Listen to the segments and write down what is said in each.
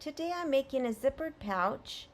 Today I'm making a zippered pouch,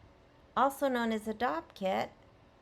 also known as a Dopp Kit,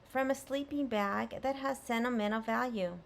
from a sleeping bag that has sentimental value.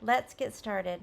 Let's get started.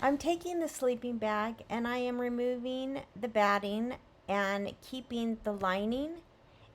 I'm taking the sleeping bag and I am removing the batting and keeping the lining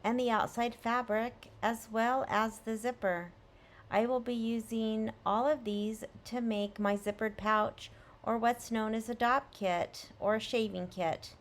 and the outside fabric as well as the zipper. I will be using all of these to make my zippered pouch, or what's known as a Dopp Kit or a shaving kit.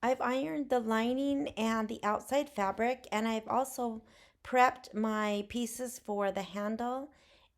I've ironed the lining and the outside fabric, and I've also prepped my pieces for the handle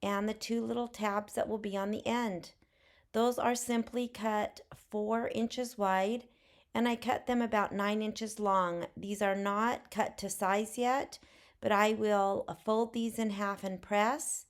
and the two little tabs that will be on the end. Those are simply cut 4 inches wide, and I cut them about 9 inches long. These are not cut to size yet, but I will fold these in half and press,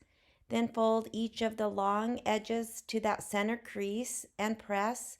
then fold each of the long edges to that center crease and press,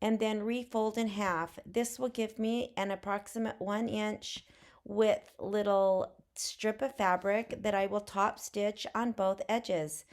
and then refold in half. This will give me an approximate 1 inch width little strip of fabric that I will top stitch on both edges,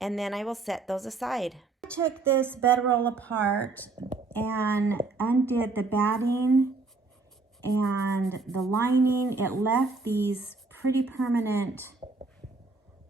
and then I will set those aside. I took this bedroll apart and undid the batting and the lining. It left these pretty permanent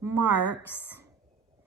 marks.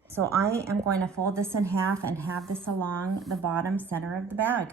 So I am going to fold this in half and have this along the bottom center of the bag.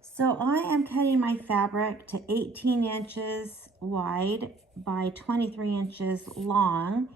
So I am cutting my fabric to 18 inches wide by 23 inches long.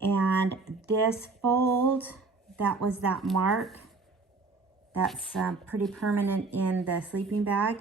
And this fold, that was that mark, that's pretty permanent in the sleeping bag,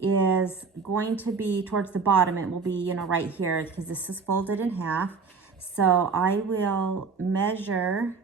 is going to be towards the bottom. It will be, right here, because this is folded in half. So I will measure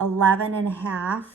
11 and a half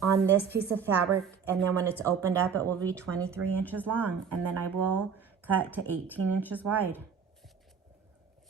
on this piece of fabric, and then when it's opened up it will be 23 inches long, and then I will cut to 18 inches wide.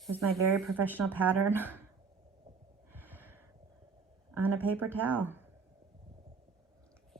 Here's my very professional pattern on a paper towel,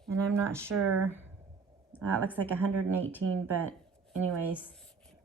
and I'm not sure, it looks like 118, but anyways,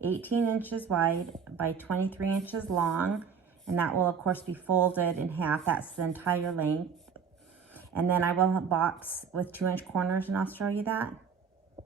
18 inches wide by 23 inches long, and that will of course be folded in half. That's the entire length. And then I will box with 2-inch corners, and I'll show you that.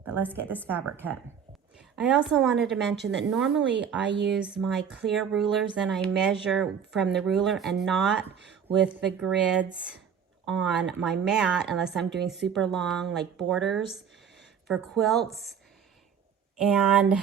But let's get this fabric cut. I also wanted to mention that normally I use my clear rulers and I measure from the ruler and not with the grids on my mat unless I'm doing super long like borders for quilts. And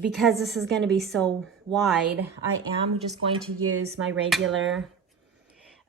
because this is going to be so wide, I am just going to use my regular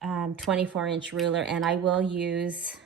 24-inch ruler, and I will use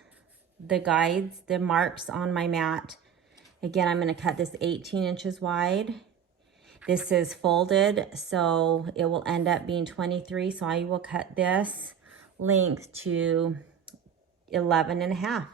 the guides, the marks on my mat. Again, I'm going to cut this 18 inches wide. This is folded, so it will end up being 23, so I will cut this length to 11 and a half.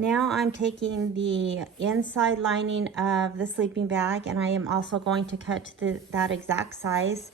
Now I'm taking the inside lining of the sleeping bag, and I am also going to cut to that exact size.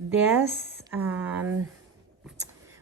This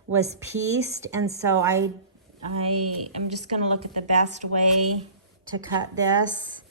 was pieced, and so I am just going to look at the best way to cut this.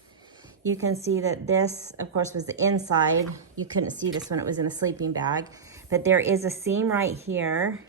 You can see that this, of course, was the inside. You couldn't see this when it was in the sleeping bag, but there is a seam right here.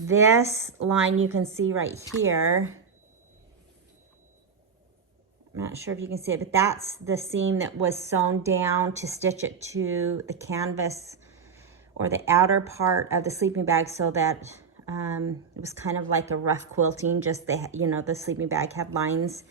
This line you can see right here. I'm not sure if you can see it, but that's the seam that was sewn down to stitch it to the canvas or the outer part of the sleeping bag, so that it was kind of like a rough quilting, just the sleeping bag had lines,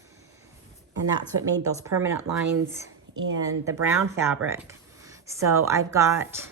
and that's what made those permanent lines in the brown fabric. So I've got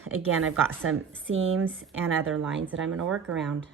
some seams and other lines that I'm going to work around.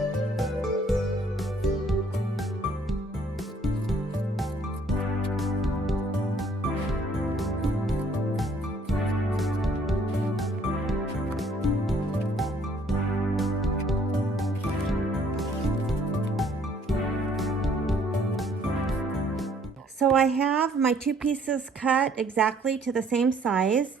So I have my 2 pieces cut exactly to the same size.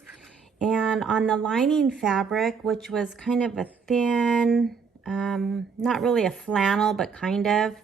And on the lining fabric, which was kind of a thin, not really a flannel, but kind of,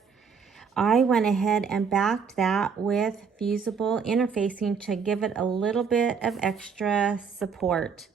I went ahead and backed that with fusible interfacing to give it a little bit of extra support.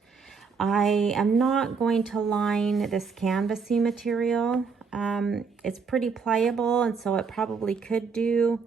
I am not going to line this canvasy material. It's pretty pliable, and so it probably could do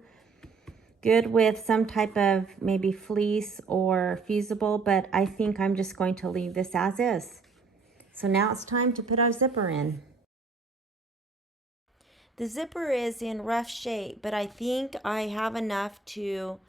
good with some type of maybe fleece or fusible, but I think I'm just going to leave this as is. So now it's time to put our zipper in. The zipper is in rough shape, but I think I have enough to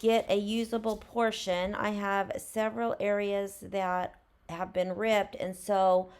get a usable portion. I have several areas that have been ripped, and so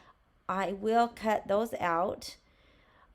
I will cut those out.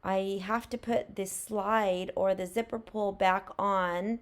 I have to put the slide or the zipper pull back on,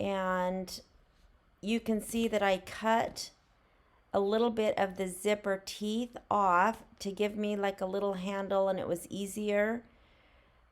and you can see that I cut a little bit of the zipper teeth off to give me like a little handle, and it was easier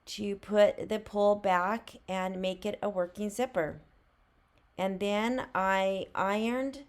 to put the pull back and make it a working zipper. And then I ironed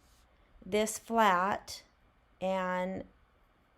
this flat and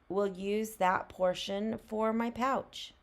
will use that portion for my pouch.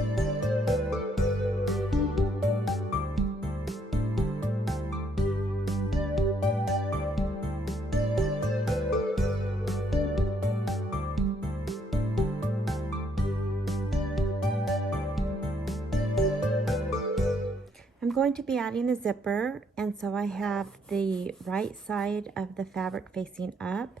I'm going to be adding a zipper, and so I have the right side of the fabric facing up,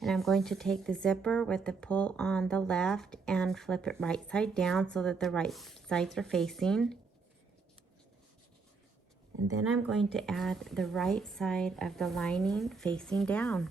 and I'm going to take the zipper with the pull on the left and flip it right side down so that the right sides are facing. And then I'm going to add the right side of the lining facing down.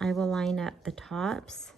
I will line up the tops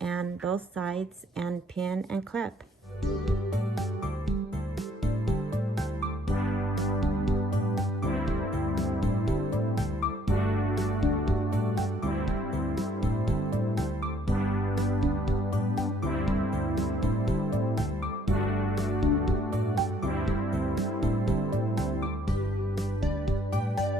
and both sides and pin and clip.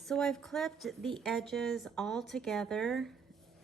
So I've clipped the edges all together,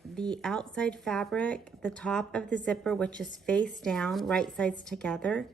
the outside fabric, the top of the zipper, which is face down, right sides together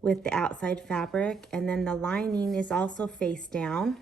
with the outside fabric, and then the lining is also face down.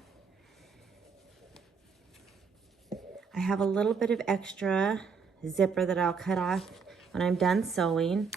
I have a little bit of extra zipper that I'll cut off when I'm done sewing,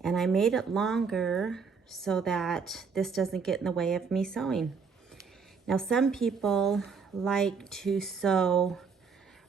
and I made it longer so that this doesn't get in the way of me sewing. Now, some people like to sew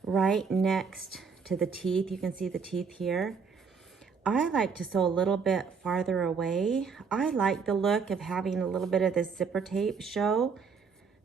right next to the teeth. You can see the teeth here. I like to sew a little bit farther away. I like the look of having a little bit of this zipper tape show,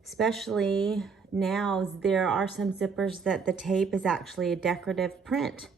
especially now there are some zippers that the tape is actually a decorative print.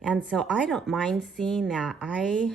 And so I don't mind seeing that. I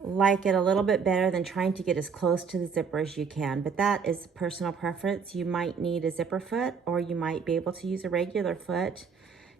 like it a little bit better than trying to get as close to the zipper as you can, but that is personal preference. You might need a zipper foot, or you might be able to use a regular foot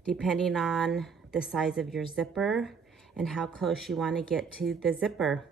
depending on the size of your zipper and how close you want to get to the zipper.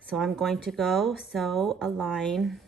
So I'm going to go sew a line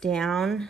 down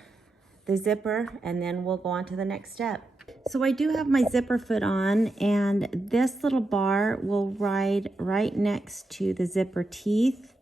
the zipper, and then we'll go on to the next step. So I do have my zipper foot on, and this little bar will ride right next to the zipper teeth,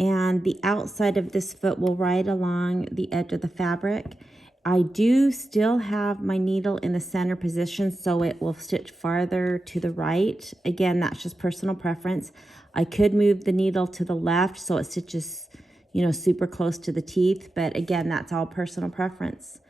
and the outside of this foot will ride along the edge of the fabric. I do still have my needle in the center position, so it will stitch farther to the right. Again, that's just personal preference. I could move the needle to the left so it stitches, you know, super close to the teeth, but again, that's all personal preference.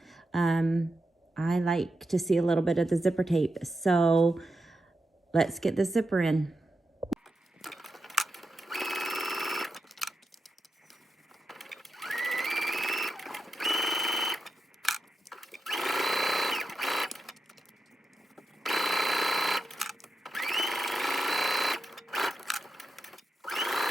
I like to see a little bit of the zipper tape. So let's get the zipper in.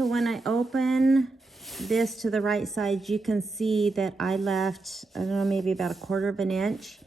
So when I open this to the right side, you can see that I left, I don't know, maybe about 1/4 of an inch.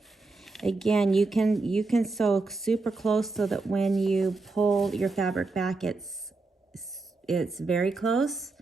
Again, you can sew super close so that when you pull your fabric back, it's very close.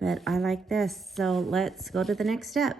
But I like this, so let's go to the next step.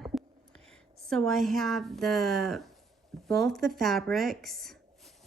So I have both the fabrics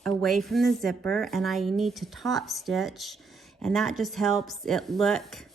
away from the zipper, and I need to top stitch, and that just helps it look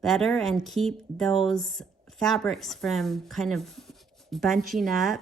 better and keep those fabrics from kind of bunching up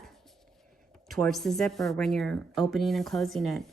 towards the zipper when you're opening and closing it.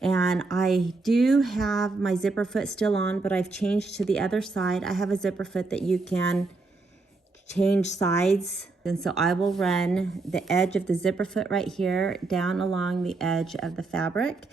And I do have my zipper foot still on, but I've changed to the other side. I have a zipper foot that you can change sides. And so I will run the edge of the zipper foot right here down along the edge of the fabric.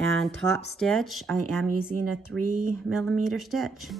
And top stitch, I am using a 3mm stitch.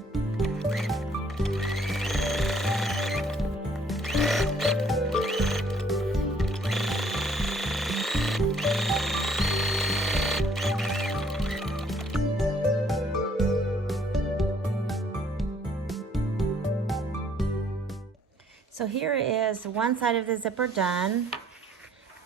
So here is one side of the zipper done,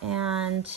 and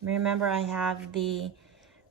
remember I have the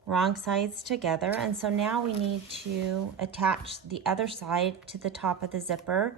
wrong sides together, and so now we need to attach the other side to the top of the zipper.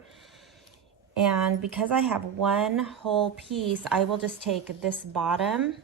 And because I have one whole piece, I will just take this bottom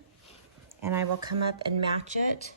and I will come up and match it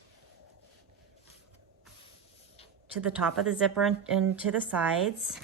to the top of the zipper and to the sides,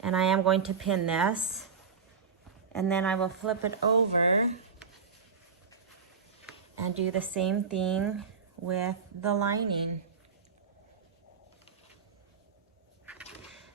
and I am going to pin this. And then I will flip it over and do the same thing with the lining.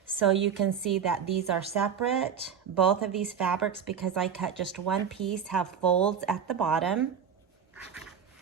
So you can see that these are separate. Both of these fabrics, because I cut just one piece, have folds at the bottom.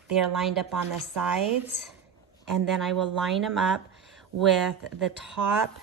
They are lined up on the sides. And then I will line them up with the top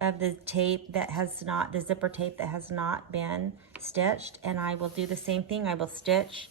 of the tape that has not, the zipper tape that has not been stitched, and I will do the same thing. I will stitch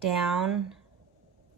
down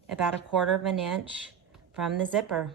about 1/4 of an inch from the zipper.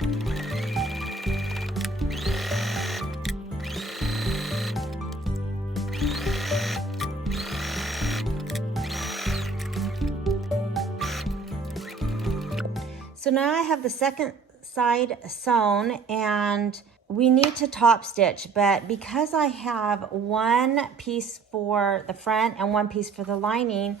So now I have the second side sewn, and we need to top stitch, but because I have one piece for the front and one piece for the lining,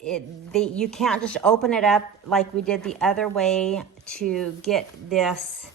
you can't just open it up like we did the other way to get this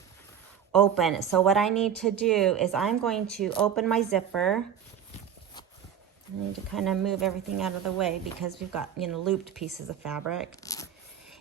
open. So what I need to do is I'm going to open my zipper. I need to kind of move everything out of the way because we've got, looped pieces of fabric.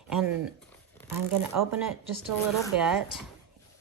And I'm going to open it just a little bit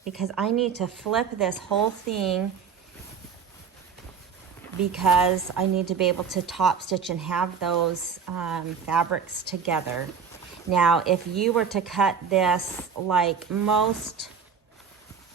because I need to flip this whole thing because I need to be able to top stitch and have those fabrics together. Now, if you were to cut this like most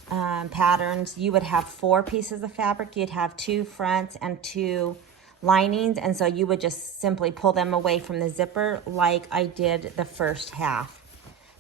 patterns, you would have 4 pieces of fabric. You'd have 2 fronts and 2 linings, and so you would just simply pull them away from the zipper like I did the first half.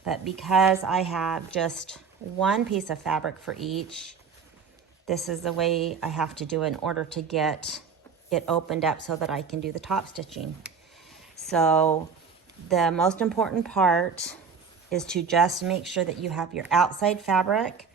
But because I have just one piece of fabric for each, this is the way I have to do it in order to get it opened up so that I can do the top stitching. So the most important part is to just make sure that you have your outside fabric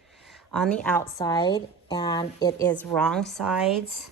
on the outside and it is wrong sides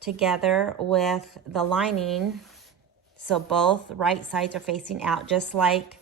together with the lining. So both right sides are facing out, just like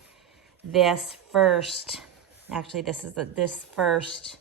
this first, actually this first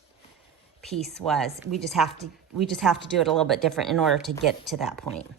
piece was. We just have to do it a little bit different in order to get to that point.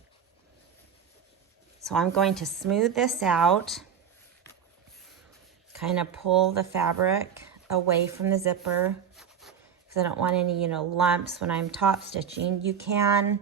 So I'm going to smooth this out, kind of pull the fabric away from the zipper because I don't want any, lumps when I'm top stitching. You can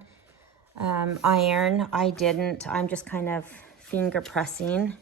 iron. I didn't. I'm just kind of finger pressing.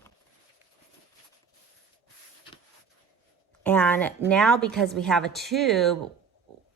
And now because we have a tube,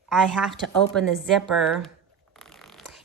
I have to open the zipper.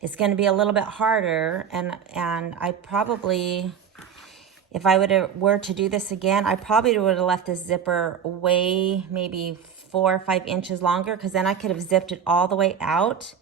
It's going to be a little bit harder, and I probably, if I were to do this again, I probably would have left the zipper way maybe 4 or 5 inches longer, because then I could have zipped it all the way out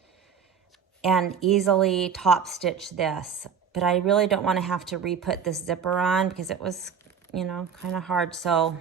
and easily top stitch this. But I really don't want to have to re-put this zipper on because it was, you know, kind of hard. So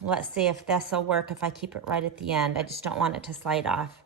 let's see if this will work if I keep it right at the end. I just don't want it to slide off.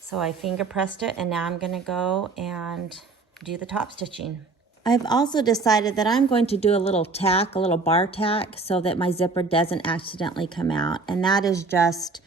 So I finger pressed it, and now I'm going to go and do the top stitching. I've also decided that I'm going to do a little tack, a little bar tack, so that my zipper doesn't accidentally come out. And that is just,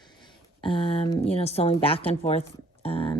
you know, sewing back and forth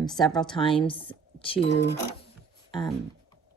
several times to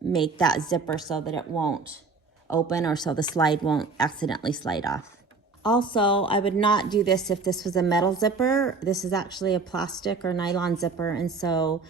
make that zipper so that it won't open, or so the slide won't accidentally slide off. Also, I would not do this if this was a metal zipper. This is actually a plastic or nylon zipper, and so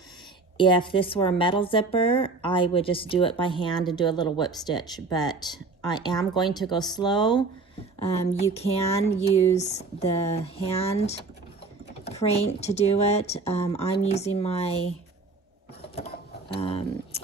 if this were a metal zipper, I would just do it by hand and do a little whip stitch, but I am going to go slow. You can use the hand crank to do it. I'm using my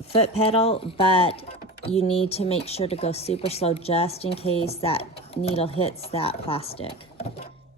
foot pedal, but you need to make sure to go super slow just in case that needle hits that plastic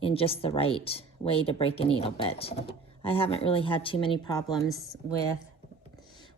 in just the right way to break a needle. But I haven't really had too many problems with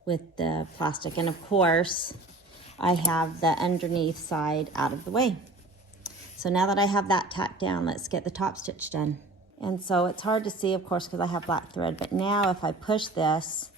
the plastic. And of course, I have the underneath side out of the way. So now that I have that tacked down, let's get the top stitch done. And so it's hard to see, of course, because I have black thread, but now if I push this,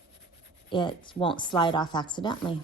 it won't slide off accidentally.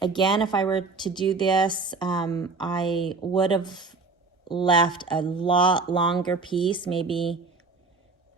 Again, if I were to do this, I would have left a lot longer piece, maybe,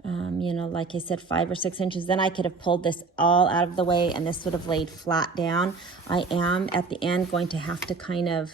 you know, like I said, 5 or 6 inches. Then I could have pulled this all out of the way, and this would have laid flat down. I am, at the end, going to have to kind of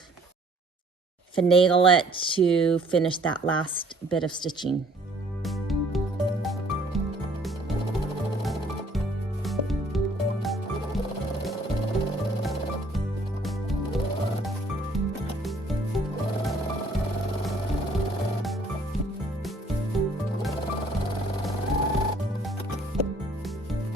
finagle it to finish that last bit of stitching.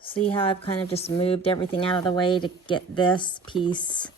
See how I've kind of just moved everything out of the way to get this piece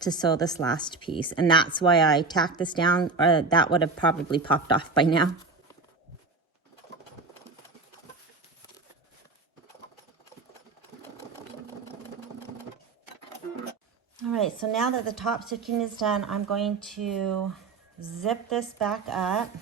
to sew this last piece. And that's why I tacked this down, or that would have probably popped off by now. All right, so now that the top stitching is done, I'm going to zip this back up.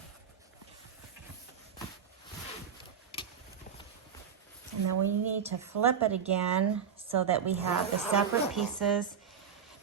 And then we need to flip it again so that we have the separate pieces.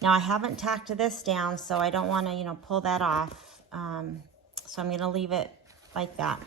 Now I haven't tacked this down, so I don't want to, you know, pull that off. So I'm going to leave it like that.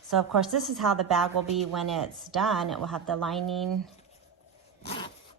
So of course this is how the bag will be when it's done. It will have the lining,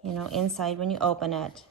you know, inside when you open it.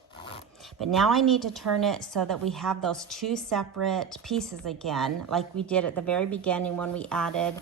But now I need to turn it so that we have those 2 separate pieces again, like we did at the very beginning when we added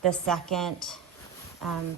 the second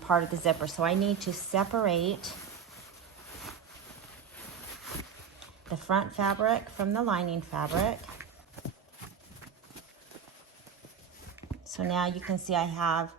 part of the zipper. So I need to separate the front fabric from the lining fabric. So now you can see I have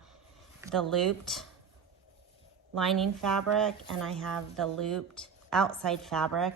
the looped lining fabric and I have the looped outside fabric.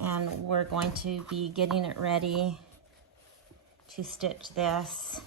And we're going to be getting it ready to stitch this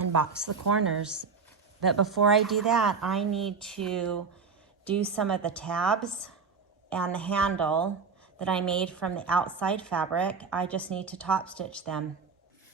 and box the corners. But before I do that, I need to do some of the tabs and the handle that I made from the outside fabric. I just need to top stitch them.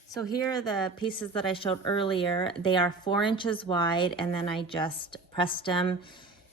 So here are the pieces that I showed earlier. They are 4 inches wide, and then I just pressed them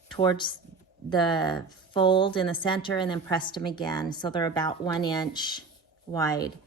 towards the fold in the center and then pressed them again. So they're about 1 inch wide.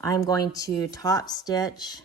I'm going to top stitch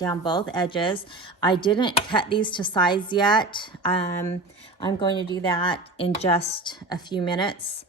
down both edges. I didn't cut these to size yet. I'm going to do that in just a few minutes.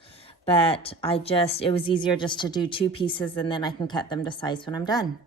but it was easier just to do 2 pieces and then I can cut them to size when I'm done.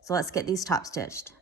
So let's get these top stitched.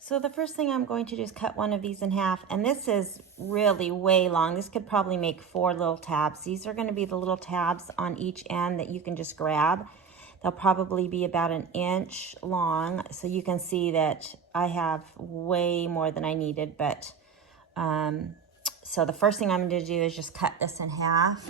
So the first thing I'm going to do is cut one of these in half, and this is really way long. This could probably make 4 little tabs. These are going to be the little tabs on each end that you can just grab. They'll probably be about 1 inch long, so you can see that I have way more than I needed. But so the first thing I'm going to do is just cut this in half,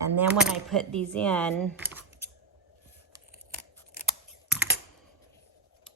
and then when I put these in,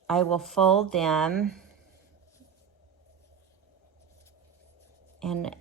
I will fold them.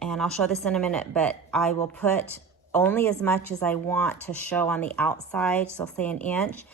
And I'll show this in a minute, but I will put only as much as I want to show on the outside, so say 1 inch,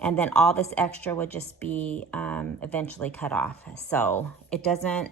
and then all this extra would just be eventually cut off. So it doesn't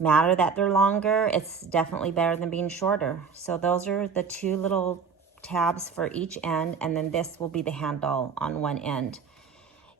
matter that they're longer. It's definitely better than being shorter. So those are the 2 little tabs for each end, and then this will be the handle on one end.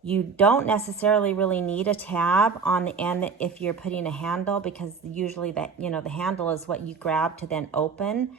You don't necessarily really need a tab on the end if you're putting a handle, because usually that, the handle is what you grab to then open.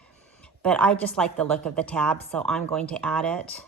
But I just like the look of the tab, so I'm going to add it.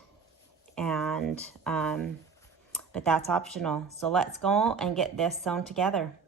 And but that's optional. So let's go and get this sewn together.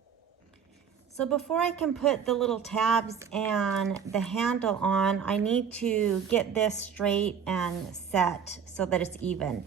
So before I can put the little tabs and the handle on, I need to get this straight and set so that it's even.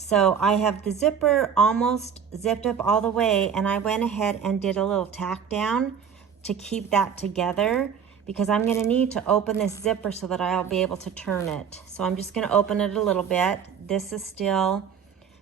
So I have the zipper almost zipped up all the way, and I went ahead and did a little tack down to keep that together, because I'm going to need to open this zipper so that I'll be able to turn it. So I'm just going to open it a little bit. This is still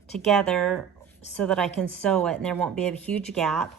together so that I can sew it and there won't be a huge gap.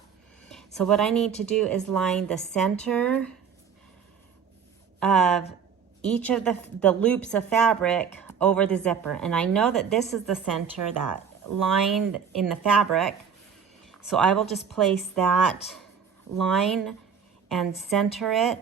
So what I need to do is line the center of each of the loops of fabric over the zipper. And I know that this is the center, that line in the fabric. So I will just place that line and center it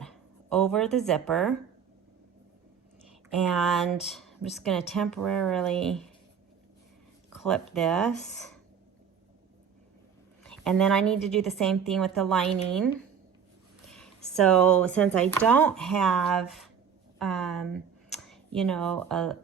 over the zipper. And I'm just going to temporarily clip this. And then I need to do the same thing with the lining. So since I don't have a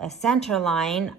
center line,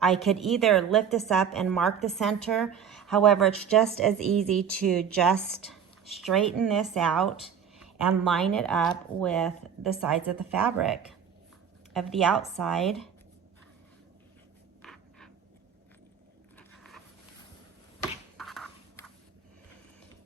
I could either lift this up and mark the center. However, it's just as easy to just straighten this out and line it up with the sides of the fabric of the outside.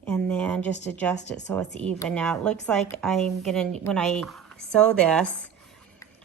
And then just adjust it so it's even. Now it looks like when I sew this,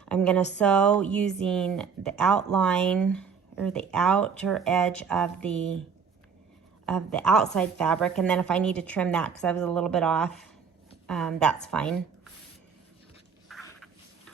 I'm gonna sew using the outline or the outer edge of the outside fabric, and then if I need to trim that because I was a little bit off, that's fine.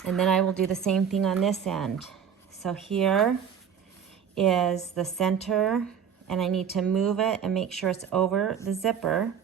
And then I will do the same thing on this end. So here is the center, and I need to move it and make sure it's over the zipper.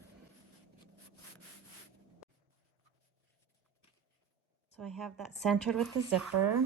So I have that centered with the zipper.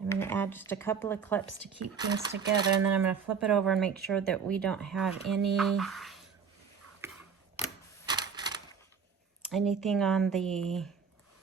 I'm going to add just a couple of clips to keep things together, and then I'm going to flip it over and make sure that we don't have anything on the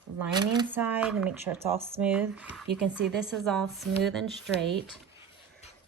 lining side, and make sure it's all smooth. You can see this is all smooth and straight.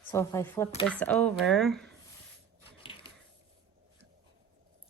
So if I flip this over,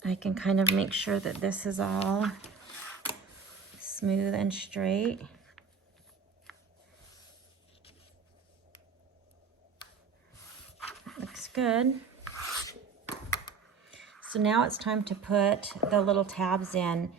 I can kind of make sure that this is all smooth and straight. Looks good. So now it's time to put the little tabs in.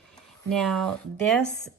Now this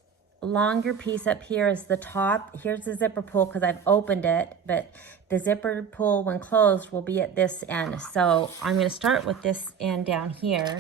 longer piece up here is the top. Here's the zipper pull because I've opened it, but the zipper pull when closed will be at this end. So I'm going to start with this end down here.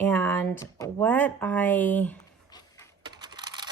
And what I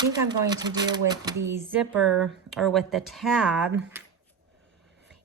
think I'm going to do with the zipper or with the tab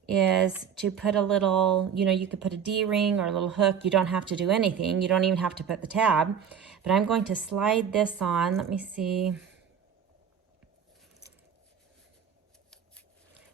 is to put a little, you know, you could put a D-ring or a little hook. You don't have to do anything. You don't even have to put the tab. But I'm going to slide this on. Let me see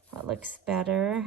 what looks better.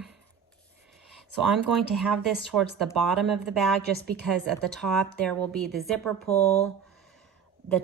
So I'm going to have this towards the bottom of the bag just because at the top there will be the zipper pull, the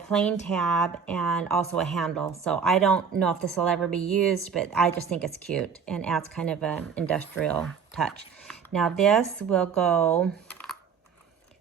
plain tab, and also a handle. So I don't know if this will ever be used, but I just think it's cute and adds kind of an industrial touch. Now this will go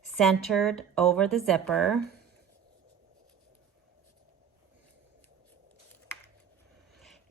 centered over the zipper.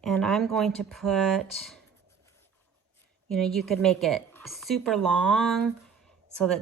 And I'm going to put, you know, you could make it super long so that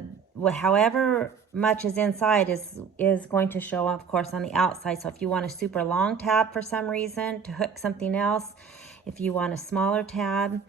however much is inside is going to show, of course, on the outside. So if you want a super long tab for some reason to hook something else, if you want a smaller tab,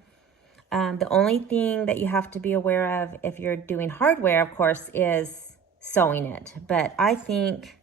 the only thing that you have to be aware of if you're doing hardware, of course, is sewing it. But I think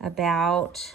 about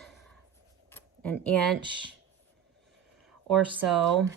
an inch or so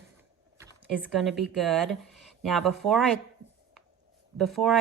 is going to be good. Now before I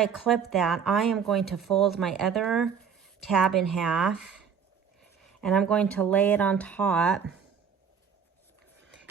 clip that, I am going to fold my other tab in half and I'm going to lay it on top,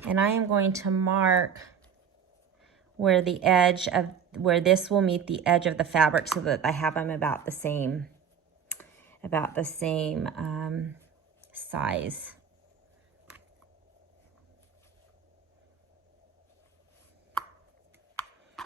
and I am going to mark where the edge of where this will meet the edge of the fabric so that I have them about the same size.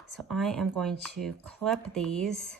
So I am going to clip these.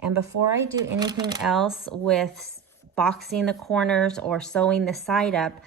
And before I do anything else with boxing the corners or sewing the side up,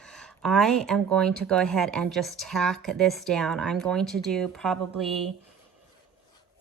I am going to go ahead and just tack this down. I'm going to do probably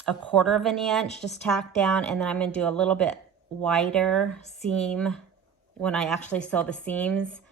1/4 of an inch, just tack down, and then I'm going to do a little bit wider seam when I actually sew the seams.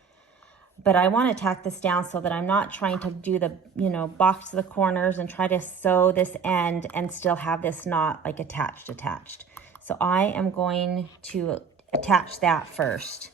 But I want to tack this down so that I'm not trying to do the, you know, box the corners and try to sew this end and still have this knot like attached. So I am going to attach that first.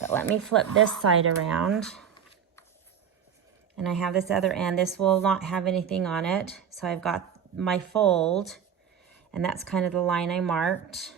But let me flip this side around. And I have this other end. This will not have anything on it. So I've got my fold, and that's kind of the line I marked.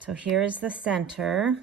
So here is the center.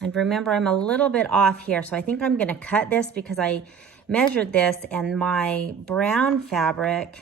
And remember, I'm a little bit off here, so I think I'm going to cut this because I measured this and my brown fabric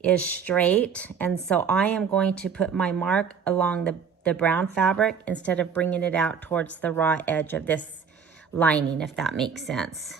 is straight. And so I am going to put my mark along the brown fabric instead of bringing it out towards the raw edge of this lining, if that makes sense.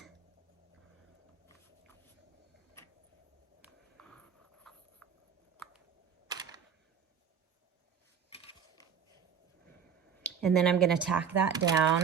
And then I'm going to tack that down,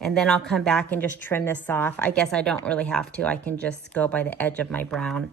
and then I'll come back and just trim this off. I guess I don't really have to. I can just go by the edge of my brown.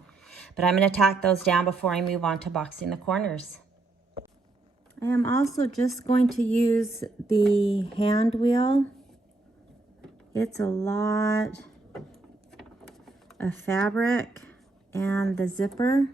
But I'm going to tack those down before I move on to boxing the corners. I am also just going to use the hand wheel. It's a lot of fabric and the zipper.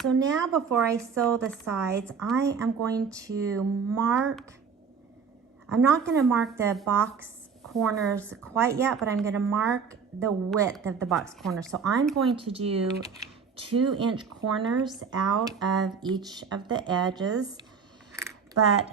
So now before I sew the sides, I am going to mark, I'm not going to mark the box corners quite yet, but I'm going to mark the width of the box corners. So I'm going to do 2-inch corners out of each of the edges, but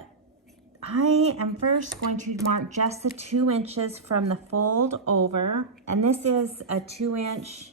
I am first going to mark just the 2 inches from the fold over, and this is a 2-inch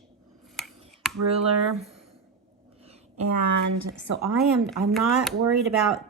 ruler. And so I'm not worried about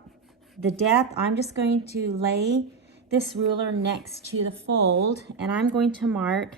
the depth. I'm just going to lay this ruler next to the fold, and I'm going to mark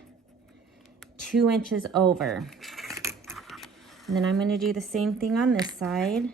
2 inches over. And then I'm going to do the same thing on this side.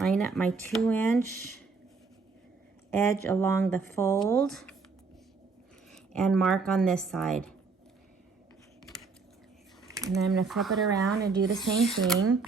Line up my 2-inch edge along the fold and mark on this side. And then I'm going to flip it around and do the same thing.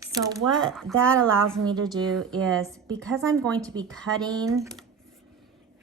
So what that allows me to do is, because I'm going to be cutting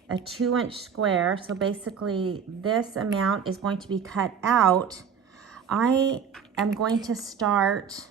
a 2-inch square, so basically this amount is going to be cut out, I am going to start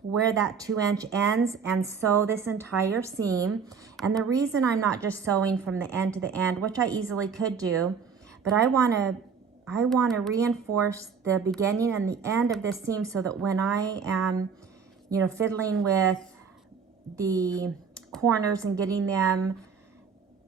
where that 2-inch ends and sew this entire seam. And the reason I'm not just sewing from the end to the end, which I easily could do, but I want to reinforce the beginning and the end of this seam so that when I am, you know, fiddling with the corners and getting them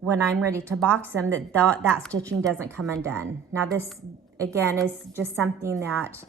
when I'm ready to box them, that stitching doesn't come undone. Now this again is just something that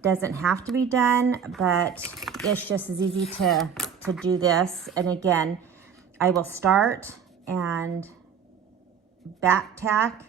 doesn't have to be done, but it's just as easy to do this. And again, I will start and back tack,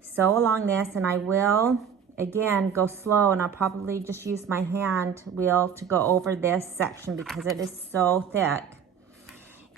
sew along this, and I will again go slow, and I'll probably just use my hand wheel to go over this section because it is so thick,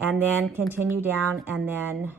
and then continue down and then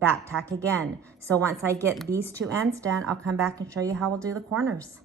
back tack again. So once I get these 2 ends done, I'll come back and show you how we'll do the corners.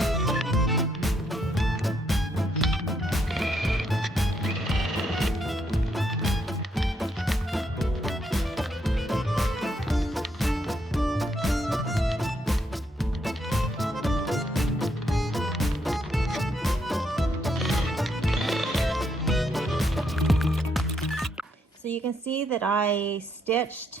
So you can see that I stitched,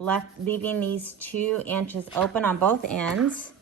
leaving these 2 inches open on both ends.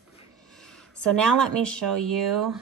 So now let me show you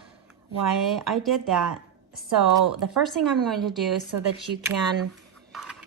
why I did that. So the first thing I'm going to do, so that you can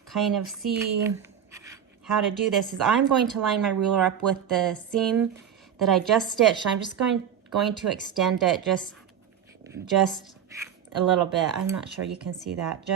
kind of see how to do this, is I'm going to line my ruler up with the seam that I just stitched. I'm just going to extend it just a little bit. I'm not sure you can see that.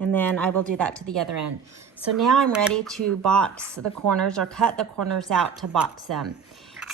And then I will do that to the other end. So now I'm ready to box the corners or cut the corners out to box them.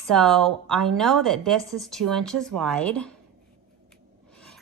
So I know that this is 2 inches wide.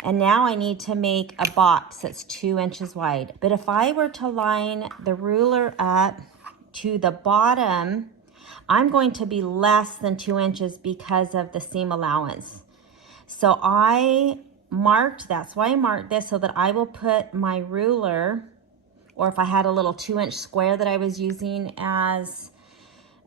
And now I need to make a box that's 2 inches wide. But if I were to line the ruler up to the bottom, I'm going to be less than 2 inches because of the seam allowance. So that's why I marked this, so that I will put my ruler, or if I had a little 2-inch square that I was using as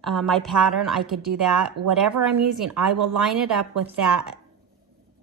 my pattern, I could do that. Whatever I'm using, I will line it up with that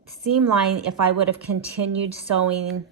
seam line if I would have continued sewing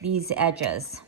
these edges.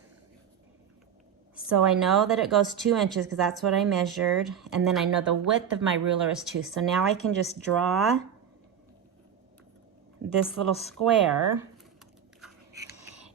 So I know that it goes 2 inches because that's what I measured, and then I know the width of my ruler is 2. So now I can just draw this little square.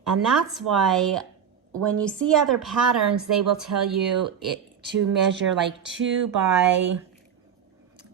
And that's why when you see other patterns, they will tell you to measure like 2 by,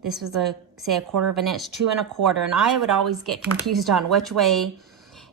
this was say a 1/4 inch, 2 1/4. And I would always get confused on which way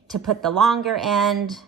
to put the longer end.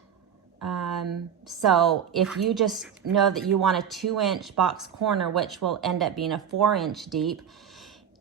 So if you just know that you want a 2-inch box corner, which will end up being a 4-inch deep,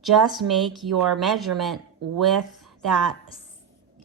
just make your measurement with that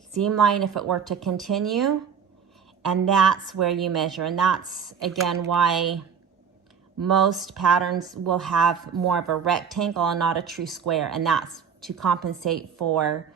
seam line if it were to continue, and that's where you measure. And that's again why most patterns will have more of a rectangle and not a true square, and that's to compensate for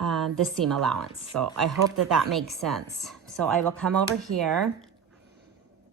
the seam allowance. So I hope that that makes sense. So I will come over here,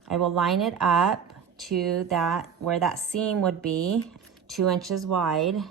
I will line it up to that where that seam would be 2 inches wide.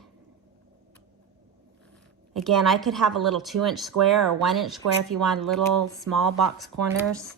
Again, I could have a little 2-inch square or 1-inch square if you want little small box corners.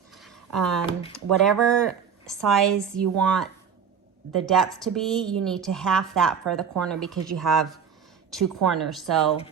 Whatever size you want the depth to be, you need to half that for the corner because you have 2 corners. So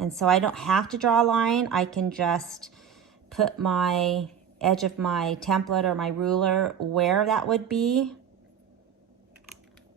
And so I don't have to draw a line. I can just put my edge of my template or my ruler where that would be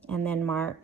and then mark.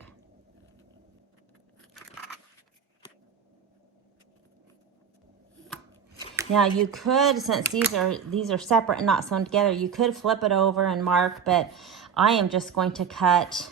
Now you could, since these are separate and not sewn together, you could flip it over and mark, but I am just going to cut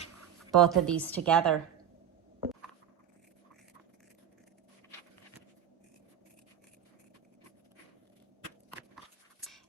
both of these together.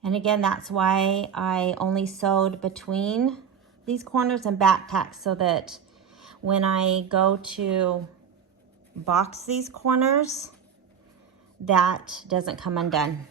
And again, that's why I only sewed between these corners and back tack, so that when I go to box these corners, that doesn't come undone.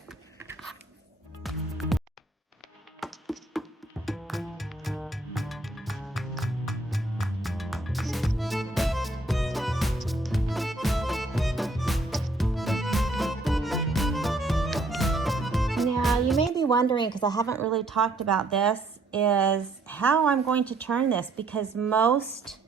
Now you may be wondering, because I haven't really talked about this, is how I'm going to turn this, because most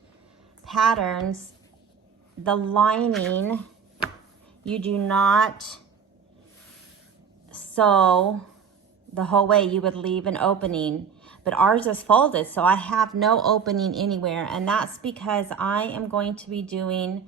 patterns, the lining, you do not sew the whole way. You would leave an opening, but ours is folded, so I have no opening anywhere, and that's because I am going to be doing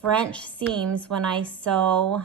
French seams when I sew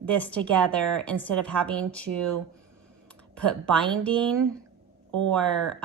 this together, instead of having to put binding or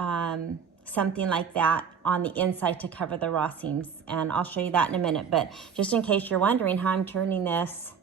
something like that on the inside to cover the raw seams. And I'll show you that in a minute, but just in case you're wondering how I'm turning this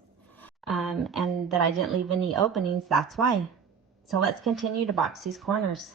and that I didn't leave any openings, that's why. So let's continue to box these corners.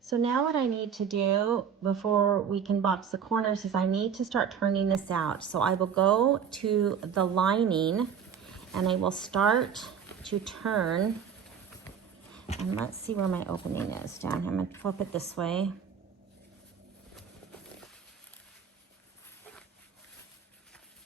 So now what I need to do before we can box the corners is I need to start turning this out. So I will go to the lining and I will start to turn. And let's see where my opening is down here. I'm going to flip it this way.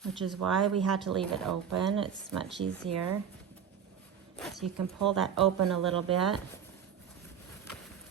Which is why we had to leave it open. It's much easier. So you can pull that open a little bit.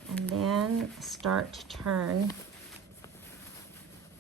And then start to turn.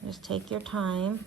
Just take your time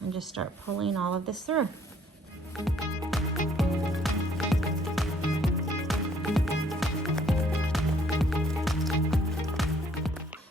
and just start pulling all of this through.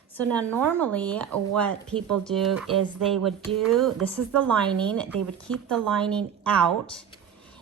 So now normally what people do is they would do, this is the lining, they would keep the lining out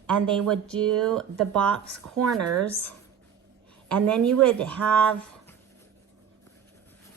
and they would do the box corners. And then you would have,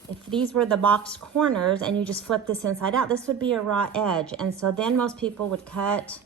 if these were the boxed corners and you just flip this inside out, this would be a raw edge. And so then most people would cut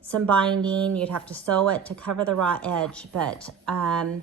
some binding. You'd have to sew it to cover the raw edge. But I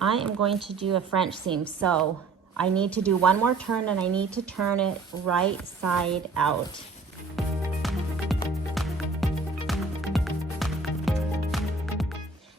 am going to do a French seam. So I need to do one more turn and I need to turn it right side out.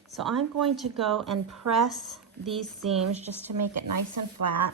So I'm going to go and press these seams just to make it nice and flat.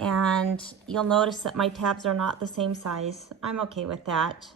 And you'll notice that my tabs are not the same size. I'm okay with that.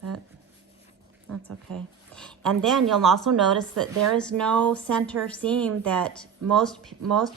But that's okay. And then you'll also notice that there is no center seam that most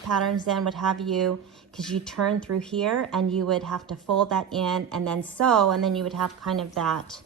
patterns then would have you, because you turn through here and you would have to fold that in and then sew, and then you would have kind of that,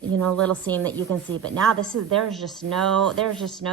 you know, little seam that you can see. But now there's just no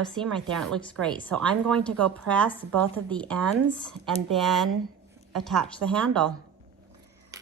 seam right there. It looks great. So I'm going to go press both of the ends and then attach the handle.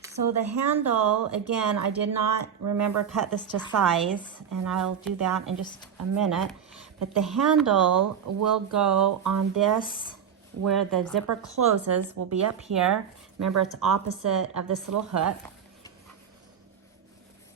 So the handle, again, I did not remember cut this to size, and I'll do that in just a minute. But the handle will go on this, where the zipper closes, will be up here. Remember, it's opposite of this little hook.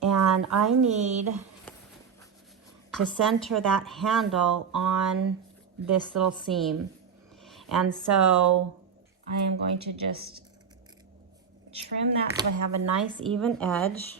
And I need to center that handle on this little seam. And so I am going to just trim that so I have a nice even edge.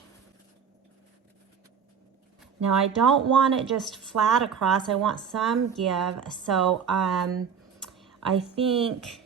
Now I don't want it just flat across. I want some give. So I think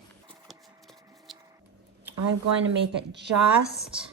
I'm going to make it just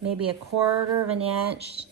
maybe 1/4 of an inch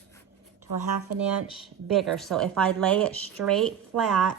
to 1/2 inch bigger. So if I lay it straight flat,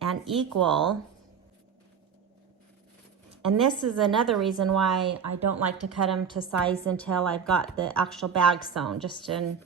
and equal. And this is another reason why I don't like to cut them to size until I've got the actual bag sewn, just in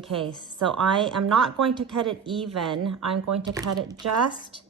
case. So I am not going to cut it even. I'm going to cut it just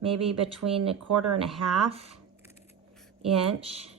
maybe between 1/4 and 1/2 inch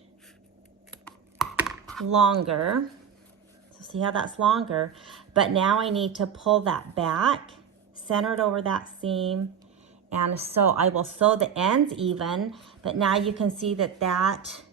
longer. So see how that's longer? But now I need to pull that back, center it over that seam, and sew. I will sew the ends even, but now you can see that that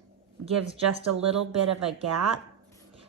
gives just a little bit of a gap.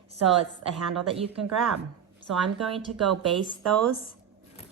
So it's a handle that you can grab. So I'm going to go baste those.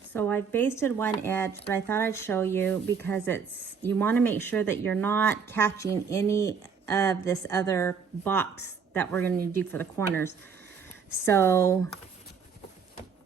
So I've basted one edge, but I thought I'd show you because you want to make sure that you're not catching any of this other box that we're going to do for the corners. So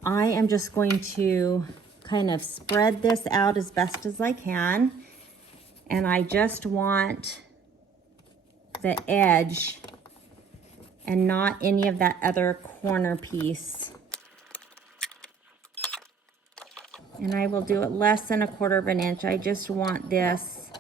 I am just going to kind of spread this out as best as I can. And I just want the edge and not any of that other corner piece. And I will do it less than 1/4 inch. I just want this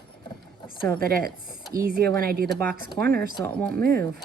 so that it's easier when I do the box corner so it won't move.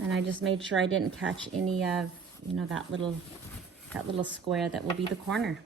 And I just made sure I didn't catch any of, that little square that will be the corner.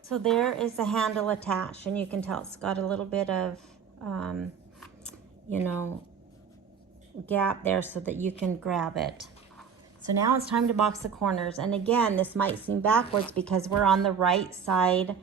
So there is the handle attached, and you can tell it's got a little bit of, gap there so that you can grab it. So now it's time to box the corners. And again, this might seem backwards because we're on the right side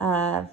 of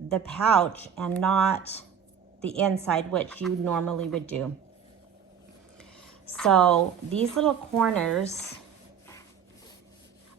the pouch and not the inside, which you normally would do. So these little corners,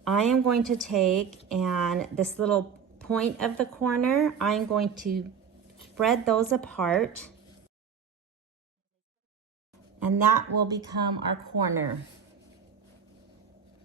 I am going to take, and this little point of the corner, I'm going to spread those apart, and that will become our corner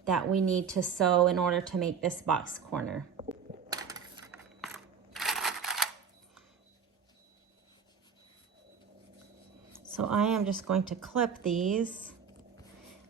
that we need to sew in order to make this box corner. So I am just going to clip these,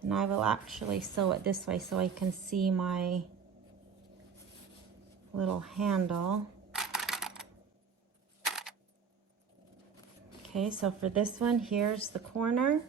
and I will actually sew it this way so I can see my little handle. Okay, so for this one, here's the corner,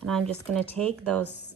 and I'm just going to take those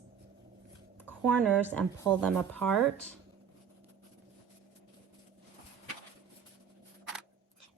corners and pull them apart.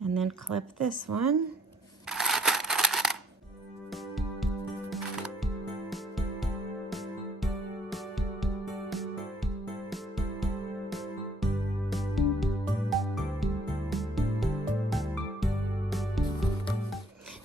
And then clip this one.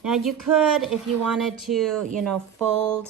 Now you could, if you wanted to, fold,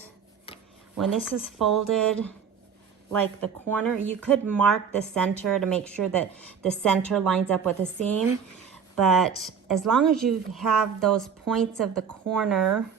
when this is folded like the corner, you could mark the center to make sure that the center lines up with the seam. But as long as you have those points of the corner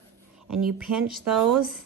and you pinch those,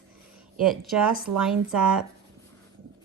it just lines up,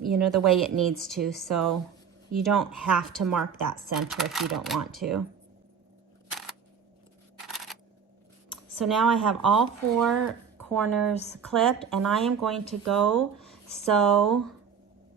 the way it needs to. So you don't have to mark that center if you don't want to. So now I have all 4 corners clipped, and I am going to go sew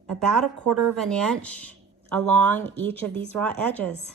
about 1/4 inch along each of these raw edges.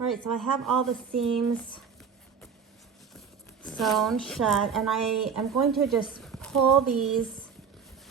All right, so I have all the seams sewn shut, and I am going to just pull these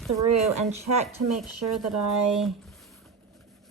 through and check to make sure that I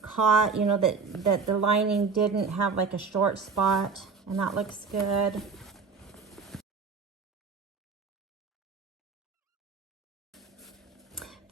caught, that the lining didn't have like a short spot, and that looks good.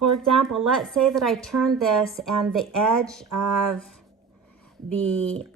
For example, let's say that I turned this and the edge of the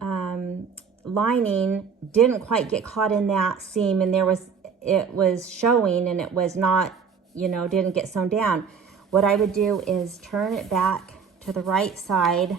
lining didn't quite get caught in that seam, and it was showing and it was not, you know, didn't get sewn down. What I would do is turn it back to the right side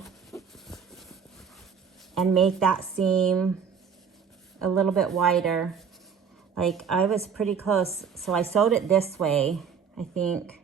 and make that seam a little bit wider. Like, I was pretty close, so I sewed it this way, I think.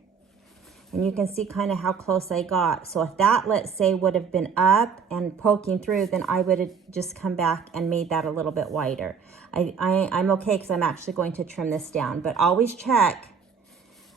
And you can see kind of how close I got. So if that, let's say, would have been up and poking through, then I would have just come back and made that a little bit wider. I'm okay because I'm actually going to trim this down. But always check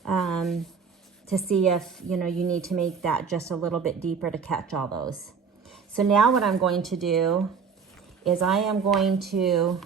to see if, you know, you need to make that just a little bit deeper to catch all those. So now what I'm going to do is I am going to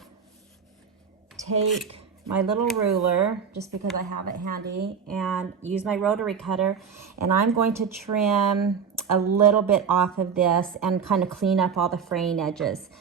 take my little ruler, just because I have it handy, and use my rotary cutter, and I'm going to trim a little bit off of this and kind of clean up all the fraying edges.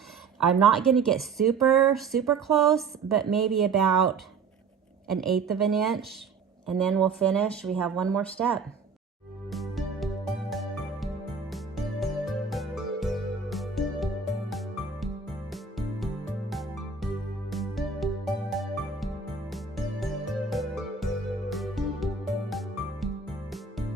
I'm not going to get super close, but maybe about 1/8 of an inch, and then we'll finish. We have one more step.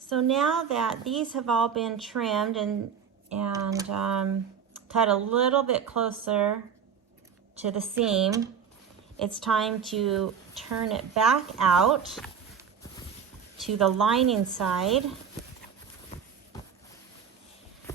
So now that these have all been trimmed and cut a little bit closer to the seam, it's time to turn it back out to the lining side,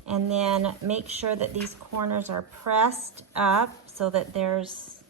and then make sure that these corners are pressed up so that there's,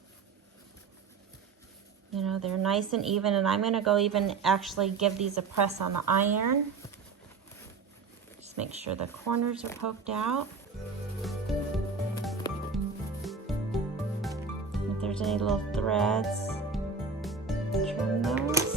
you know, they're nice and even. And I'm going to go even actually give these a press on the iron. Just make sure the corners are poked out. If there's any little threads, trim those.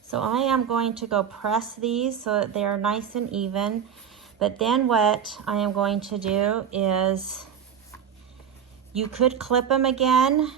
So I am going to go press these so that they're nice and even. But then what I am going to do is, you could clip them again,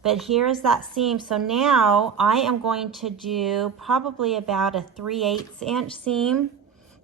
but here's that seam. So now I am going to do probably about a 3/8 inch seam.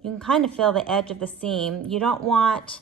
You can kind of feel the edge of the seam. You don't want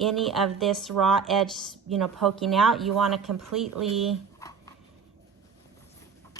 any of this raw edge, you know, poking out. You want to completely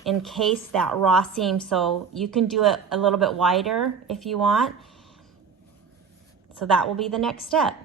encase that raw seam. So you can do it a little bit wider if you want. So that will be the next step.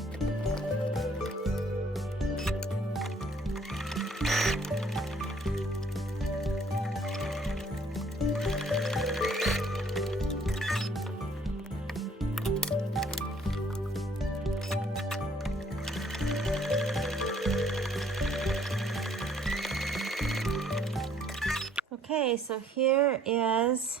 Okay, so here is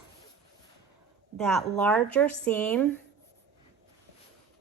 that larger seam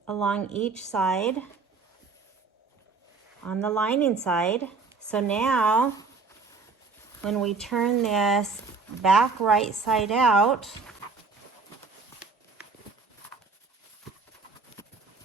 along each side on the lining side. So now when we turn this back right side out,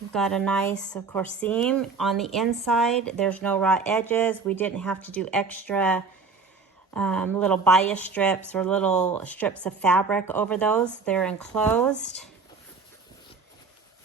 we've got a nice, of course, seam on the inside. There's no raw edges. We didn't have to do extra little bias strips or little strips of fabric over those. They're enclosed,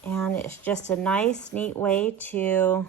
and it's just a nice, neat way to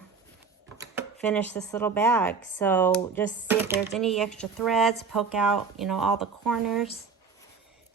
finish this little bag. So just see if there's any extra threads, poke out, you know, all the corners,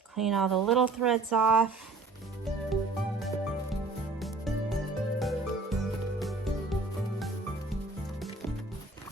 clean all the little threads off.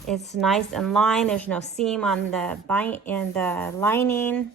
It's nice and lined. There's no seam on the lining.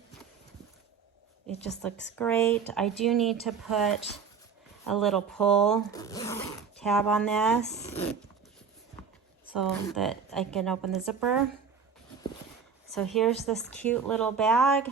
It just looks great. I do need to put a little pull tab on this so that I can open the zipper. So here's this cute little bag.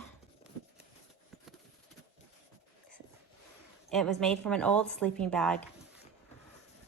It was made from an old sleeping bag.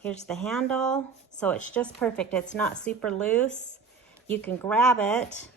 Here's the handle. So it's just perfect. It's not super loose. You can grab it,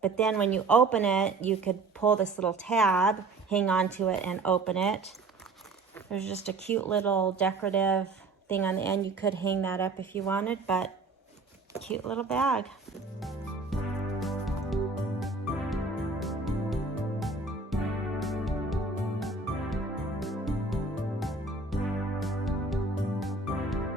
but then when you open it, you could pull this little tab, hang on to it, and open it. There's just a cute little decorative thing on the end. You could hang that up if you wanted, but cute little bag.